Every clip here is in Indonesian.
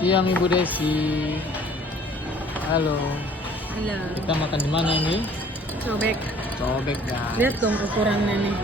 Siang Ibu Desi. Halo. Halo. Kita makan di mana ini? Cobek. Cobek guys. Lihat dong ukurannya nih.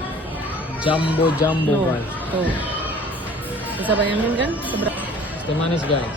Jumbo Tuh, guys. tuh. Bisa bayangin kan seberapa? Teh manis guys.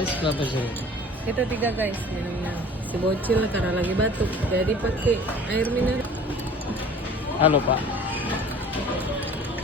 Es kelapa jeruk. Kita 3 guys minumnya. Si bocil karena lagi batuk, jadi pakai air mineral. Halo Pak.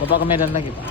Bapak ke Medan lagi Pak.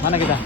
Mana kita?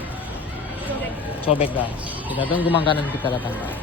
Cobek guys. Kita tunggu makanan kita datang Pak.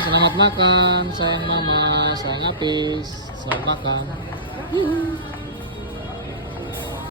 Selamat makan, sayang mama, sayang Apis. Selamat makan.